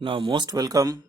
Now, most welcome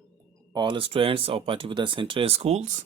all students of Patipata Central Schools.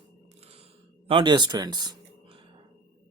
Now, dear students,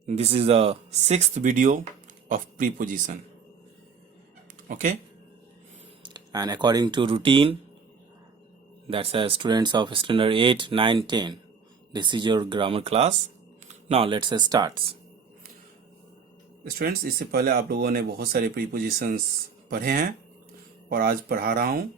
this is the sixth video of preposition. Okay, and according to routine, that's students of standard 8, 9, 10. This is your grammar class. Now, let's start. Students, इससे पहले आप लोगों ने बहुत सारे prepositions पढ़े हैं और आज पढ़ा रहा हूँ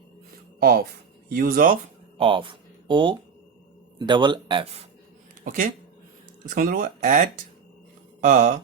of, use of O double F. Okay, इसका मतलब हुआ at a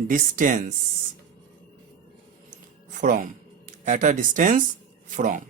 distance from, at a distance from,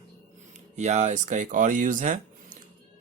या इसका एक और यूज है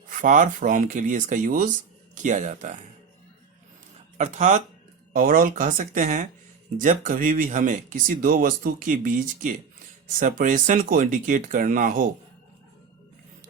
फार फ्रॉम के लिए इसका यूज किया जाता है। अर्थात ओवरऑल कह सकते हैं जब कभी भी हमें किसी दो वस्तु के बीच के सेपरेशन को इंडिकेट करना हो,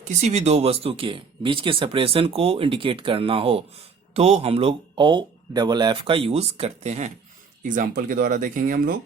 किसी भी दो वस्तु के बीच के सेपरेशन को इंडिकेट करना हो, तो हम लोग ओ डबल एफ का यूज करते हैं। एग्जाम्पल के द्वारा देखेंगे हम लोग।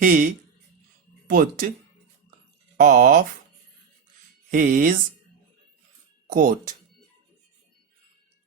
ही पुट ऑफ हिज कोट,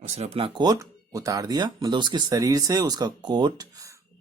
उसने अपना कोट उतार दिया, मतलब उसके शरीर से उसका कोट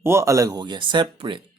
वो अलग हो गया, सेपरेट।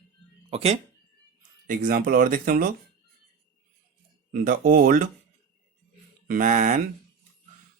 ओके, एग्जाम्पल और देखते हैं हम लोग। The old man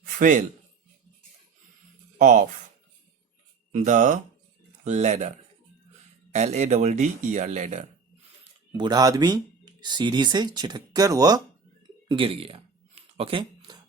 fell off the ladder, LADDER, ladder. बूढ़ा आदमी सीढ़ी से छिटक कर वह गिर गया। ओके,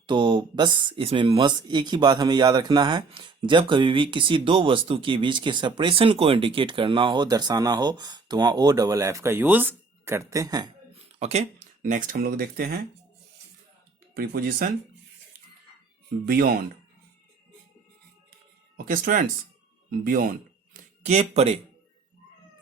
तो बस इसमें बस एक ही बात हमें याद रखना है, जब कभी भी किसी दो वस्तु के बीच के सेपरेशन को इंडिकेट करना हो, दर्शाना हो, तो वहां ओ डबल एफ का यूज करते हैं। ओके, नेक्स्ट हम लोग देखते हैं preposition beyond. Okay students, beyond, के परे।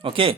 ओके,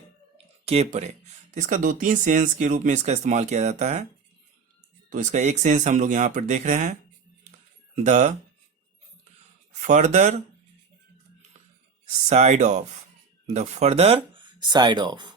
के परे, तो इसका दो तीन सेंस के रूप में इसका इस्तेमाल किया जाता है। तो इसका एक सेंस हम लोग यहां पर देख रहे हैं, the further side of, the further side of.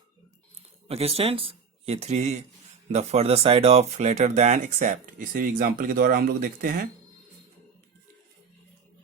Okay students, ये three, the further side of, later then, except, इसे भी एग्जाम्पल के द्वारा हम लोग देखते हैं।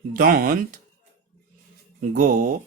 Don't go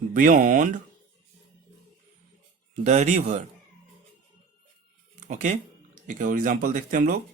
beyond the river. Okay, एक और एग्जाम्पल देखते हैं हम लोग।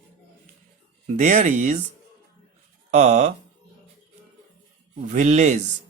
There is a village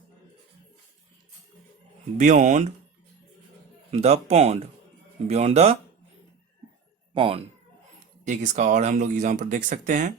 beyond the pond, beyond the pond. एक इसका और हम लोग एग्जाम्पल देख सकते हैं।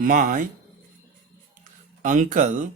My uncle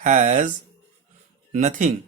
has nothing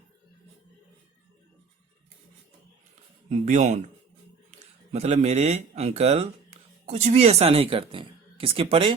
beyond, मतलब मेरे अंकल कुछ भी ऐसा नहीं करते हैं, किसके परे,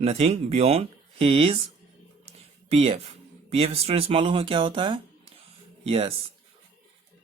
nothing beyond his PF। PF students मालूम है क्या होता है? यस,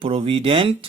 प्रोविडेंट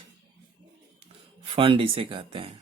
फंड इसे कहते हैं।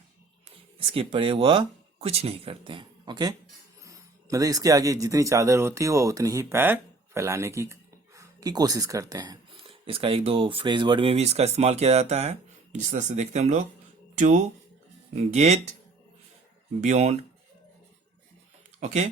इसके परे वह कुछ नहीं करते हैं। ओके, मतलब इसके आगे जितनी चादर होती है वो उतनी ही पैर फैलाने की कोशिश करते हैं। इसका एक दो फ्रेज वर्ड में भी इसका इस्तेमाल किया जाता है, जिस तरह से देखते हैं हम लोग। To get beyond. ओके,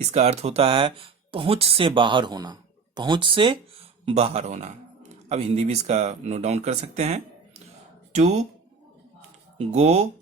इसका अर्थ होता है पहुंच से बाहर होना, पहुंच से बाहर होना। अब हिंदी भी इसका नोट डाउन कर सकते हैं। टू गो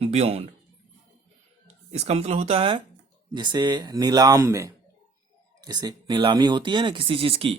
बियॉन्ड, इसका मतलब होता है जैसे नीलाम में, जैसे नीलामी होती है ना किसी चीज की,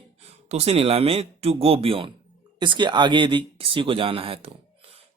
तो उसे नीलाम में टू गो बियॉन्ड, इसके आगे यदि किसी को जाना है तो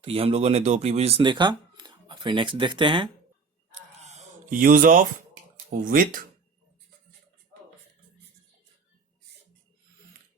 ये हम लोगों ने दो प्रीपोजिशन देखा। फिर नेक्स्ट देखते हैं use of with,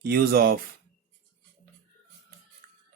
use of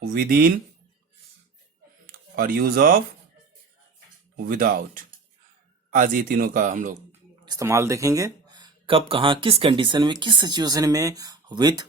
with in और यूज ऑफ विदाउट। आज ये तीनों का हम लोग इस्तेमाल देखेंगे, कब कहाँ किस कंडीशन में किस सिचुएशन में विथ,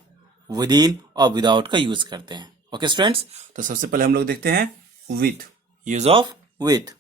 विद इन और विदाउट का यूज करते हैं। ओके स्टूडेंट्स, तो सबसे पहले हम लोग देखते हैं with, use of with.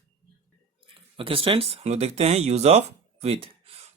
Okay students, हम लोग देखते हैं यूज ऑफ विथ।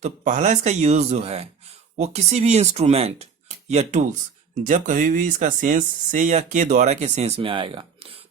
तो पहला इसका यूज जो है वो किसी भी इंस्ट्रूमेंट या टूल्स जब कभी भी इसका सेंस से या के द्वारा के सेंस में आएगा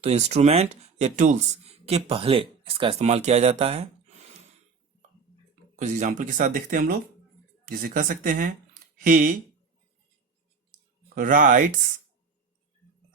तो इंस्ट्रूमेंट या टूल्स के पहले इसका इस्तेमाल किया जाता है। कुछ एग्जाम्पल के साथ देखते हैं हम लोग, जिसे कह सकते हैं he writes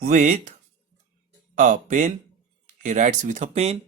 with a pen. He writes with a pen.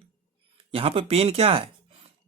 यहाँ पे पेन क्या है?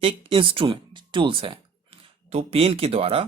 एक इंस्ट्रूमेंट, टूल्स है। तो पेन के द्वारा,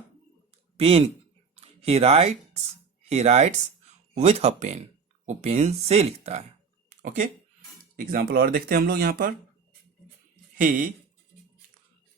pen, he writes with a pen, वो पेन से लिखता है। ओके, एग्जाम्पल और देखते हैं हम लोग यहाँ पर। ही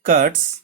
cuts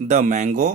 the mango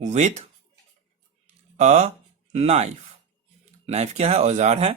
with a knife. Knife क्या है? औजार है।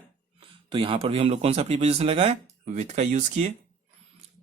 तो यहाँ पर भी हम लोग कौन सा प्रीपोजिशन लगाए? विथ का यूज किए,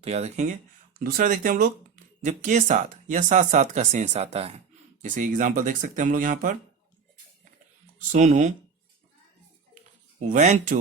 तो याद रखेंगे। दूसरा देखते हैं हम लोग, जब के साथ या साथ साथ का सेंस आता है, जैसे एग्जाम्पल देख सकते हैं हम लोग यहाँ पर। Sonu went to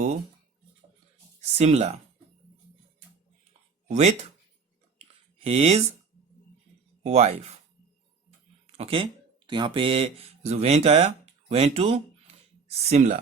Shimla with his wife। Okay, तो यहाँ पे जो वेंट आया, went to Shimla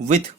with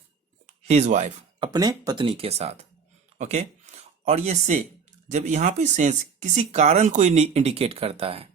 his wife, अपने पत्नी के साथ। ओके, और ये से जब यहाँ पे सेंस किसी कारण को इंडिकेट करता है,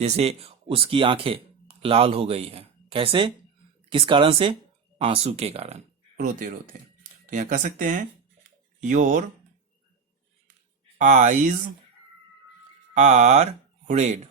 जैसे उसकी आंखें लाल हो गई है, कैसे, किस कारण से? आंसू के कारण, रोते रोते। तो यहाँ कह सकते हैं your eyes are red.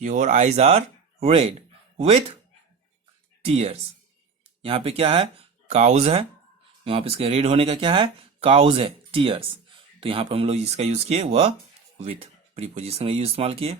Your eyes are red with tears. यहाँ पे क्या है? काउज है। यहाँ पे इसके रेड होने का क्या है? काउज है, टीयर्स। तो यहाँ पर हम लोग जिसका यूज किए वह विथ प्रीपोजिशन का यूज इस्तेमाल किए।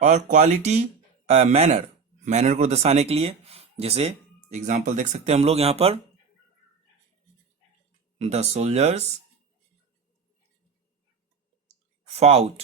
और क्वालिटी, मैनर को दर्शाने के लिए, जैसे एग्जाम्पल देख सकते हैं हम लोग यहाँ पर। द सोल्जर्स फाउट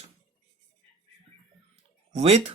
विथ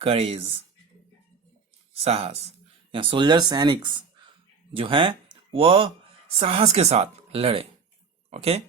करेज। साहस, या सोल्जर, सैनिक्स जो हैं वह साहस के साथ लड़े। ओके,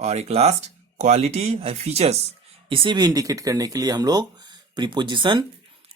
और एक लास्ट क्वालिटी है, फीचर्स, इसे भी इंडिकेट करने के लिए हम लोग प्रीपोजिशन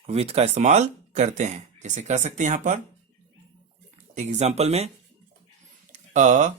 विथ का इस्तेमाल करते हैं। जैसे कह सकते हैं यहाँ पर एक एग्जाम्पल में, a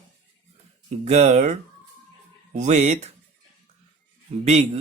girl with big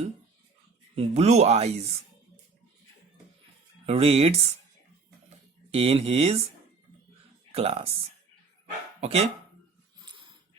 blue eyes reads in his class. Okay,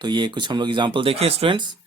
तो ये कुछ हम लोग एग्जाम्पल देखे स्टूडेंट्स।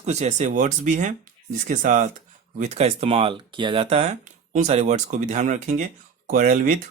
कुछ ऐसे वर्ड्स भी हैं जिसके साथ विथ का इस्तेमाल किया जाता है, उन सारे वर्ड्स को भी ध्यान में रखेंगे। Quarrel with,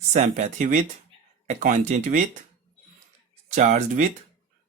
sympathy with, acquainted with, charged with,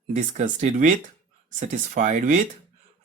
disgusted with, satisfied with,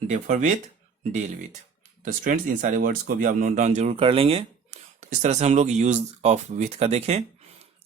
differ with, deal with। तो स्टूडेंट्स इन सारे वर्ड्स को भी आप नोट डाउन जरूर कर लेंगे। तो इस तरह से हम लोग यूज ऑफ विथ का देखें,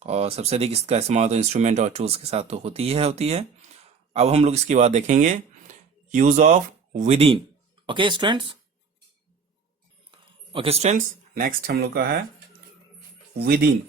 और सबसे अधिक इसका इस्तेमाल तो इंस्ट्रूमेंट और टूल्स के साथ तो होती है। अब हम लोग इसके बाद देखेंगे use of with in. Okay students, next हम लोग का है विद इन।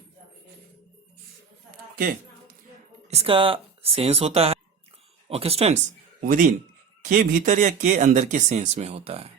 ओके, इसका सेंस होता है, ओके स्टूडेंट्स, विद इन के भीतर या के अंदर के सेंस में होता है।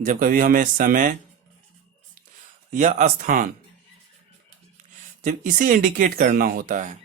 जब कभी हमें समय या स्थान, जब इसे इंडिकेट करना होता है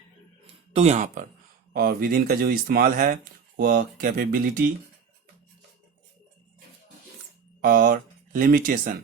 तो यहाँ पर, और विद इन का जो इस्तेमाल है वह कैपेबिलिटी और लिमिटेशन,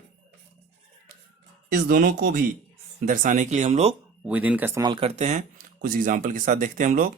इस दोनों को भी दर्शाने के लिए हम लोग विद इन का इस्तेमाल करते हैं। कुछ एग्जाम्पल के साथ देखते हैं हम लोग।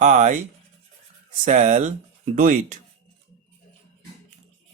I shall do it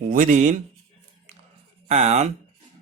within an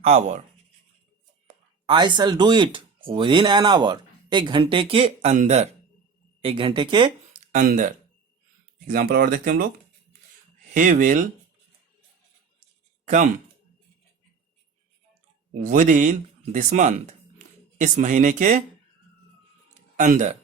hour. I shall do it within an hour, 1 घंटे के अंदर, 1 घंटे के अंदर। एग्जाम्पल और देखते हैं हम लोग। He will come with in this month, इस महीने के अंदर।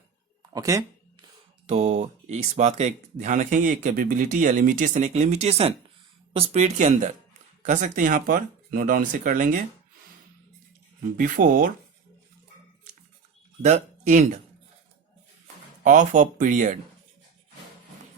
ओके, तो इस बात का एक ध्यान रखेंगे, एक कैपेबिलिटी या लिमिटेशन, एक लिमिटेशन उस पीरियड के अंदर कह सकते हैं। यहाँ पर नोट डाउन इसे कर लेंगे। Before the end of a period,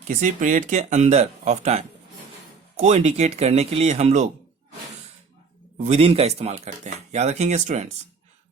किसी पीरियड के अंदर ऑफ टाइम को इंडिकेट करने के लिए हम लोग विद इन का इस्तेमाल करते हैं। याद रखेंगे students,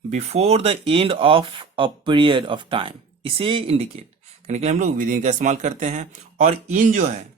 before the end of a period of time, इसे इंडिकेट करने के लिए हम लोग विद इन का इस्तेमाल करते हैं। और इन जो है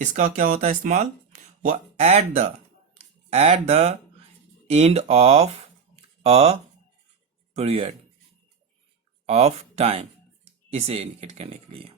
इसका क्या होता है इस्तेमाल, वो at the end of a period of time, इसे इंडिकेट करने के लिए।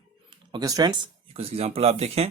ओके स्टूडेंट्स, कुछ एग्जांपल आप देखें।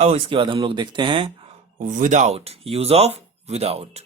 अब इसके बाद हम लोग देखते हैं without, use of without.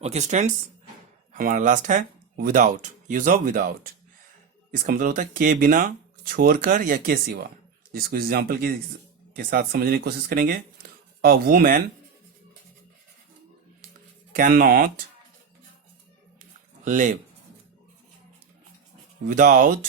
Okay students, हमारा लास्ट है विदाउट, यूज ऑफ विदाउट। इसका मतलब होता है के बिना, छोड़कर या के सिवा। जिसको एग्जांपल के साथ समझने की कोशिश करेंगे। A woman can not live without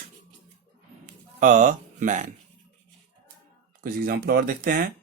a man. कुछ एग्जांपल और देखते हैं।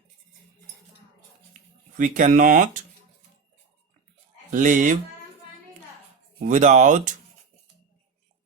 We can not live without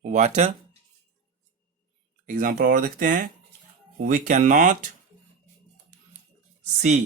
water. Example और देखते हैं। We can not see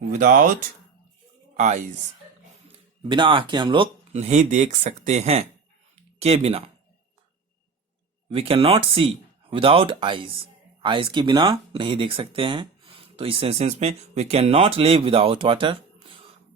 without eyes. बिना आंख के हम लोग नहीं देख सकते हैं, के बिना। We can not see without eyes, eyes के बिना नहीं देख सकते हैं। तो इस सेंटेंस में we can not live without water.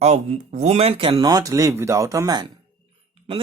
और woman can not live without a man, मतलब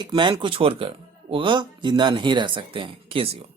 एक मैन को छोड़कर वो जिंदा नहीं रह सकते हैं, कैसे हो।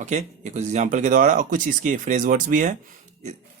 ओके, ये कुछ एग्जांपल के द्वारा। और कुछ इसके फ्रेज वर्ड्स भी है,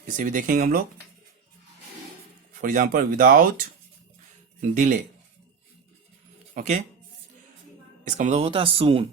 इसे भी देखेंगे हम लोग। For example without delay. Okay, इसका मतलब होता है सून,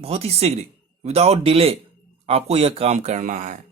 बहुत ही शीघ्र, विदाउट डिले आपको यह काम करना है।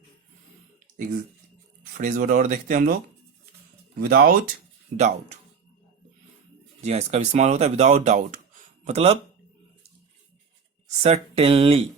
एक फ्रेज वर्ड और देखते हैं हम लोग, विदाउट डाउट। जी हाँ, इसका भी इस्तेमाल होता है विदाउट डाउट, मतलब सर्टेनली,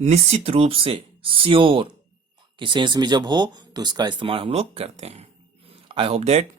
निश्चित रूप से, श्योर के सेंस में जब हो तो इसका इस्तेमाल हम लोग करते हैं। आई होप दैट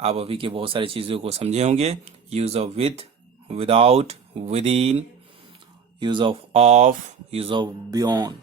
आप अभी के बहुत सारी चीज़ों को समझे होंगे। Use of with, without, with in, use of, use of beyond.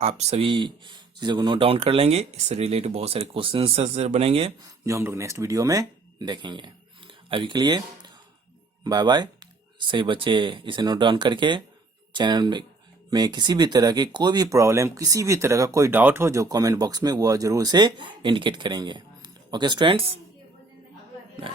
आप सभी चीज़ों को नोट डाउन कर लेंगे। इससे रिलेटेड बहुत सारे क्वेश्चंस बनेंगे जो हम लोग नेक्स्ट वीडियो में देखेंगे। अभी के लिए बाय बाय। सही बच्चे इसे नोट डाउन करके चैनल में किसी भी तरह की कोई भी प्रॉब्लम, किसी भी तरह का कोई डाउट हो जो कमेंट बॉक्स में, वो जरूर से इंडिकेट करेंगे। Okay students, bye.